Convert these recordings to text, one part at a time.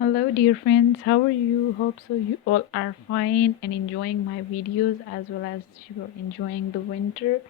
Hello, dear friends. How are you? Hope so. You all are fine and enjoying my videos as well as you are enjoying the winter.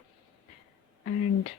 And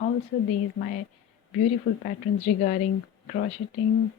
also, these my beautiful patterns regarding crocheting.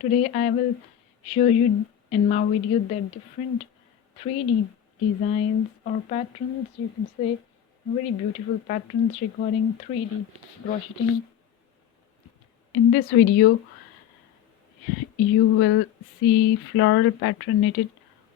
Today, I will show you in my video the different 3D designs or patterns. You can say very beautiful patterns regarding 3D crocheting. In this video, you will see floral pattern knitted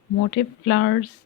motif flowers.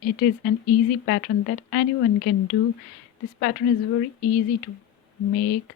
It is an easy pattern that anyone can do. This pattern is very easy to make.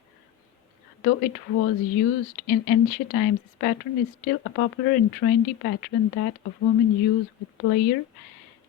Though it was used in ancient times, this pattern is still a popular and trendy pattern that a woman use with pleasure.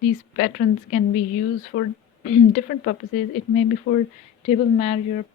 These patterns can be used for different purposes. It may be for table mat, you're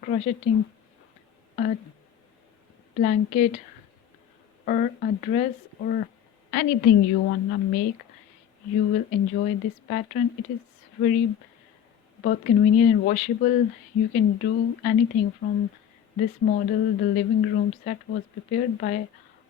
crocheting a blanket or a dress or anything you wanna make. You will enjoy this pattern. It is very both convenient and washable. You can do anything from this model. The living room set was prepared by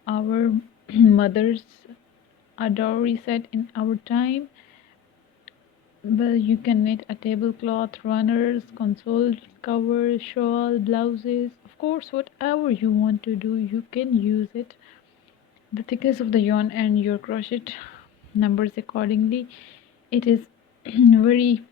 our mothers, a dowry set in our time. Well, you can knit a tablecloth, runners, console covers, shawl, blouses, of course whatever you want to do you can use it. The thickness of the yarn and your crochet numbers accordingly. It is very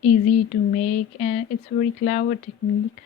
easy to make and it's very clever technique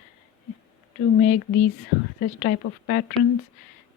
to make these such type of patterns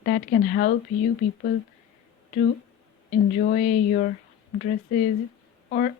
that can help you people to enjoy your dresses or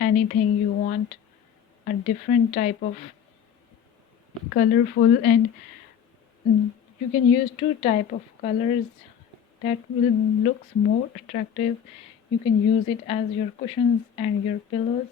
anything you want, a different type of colorful. And you can use two type of colors that will looks more attractive. You can use it as your cushions and your pillows,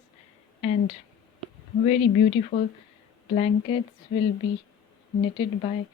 and very beautiful blankets will be knitted by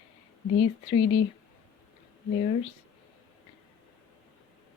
these 3D layers.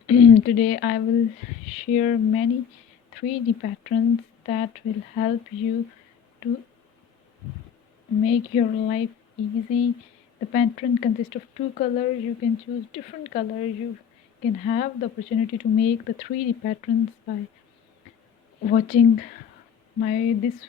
Today I will share many 3D patterns that will help you to make your life easy. The pattern consists of two colors. You can choose different colors. You can have the opportunity to make the 3D patterns by watching my this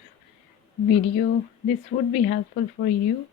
video. This would be helpful for you.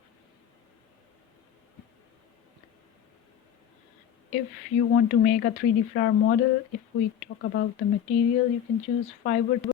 If you want to make a 3D flower model, if we talk about the material, you can choose fiber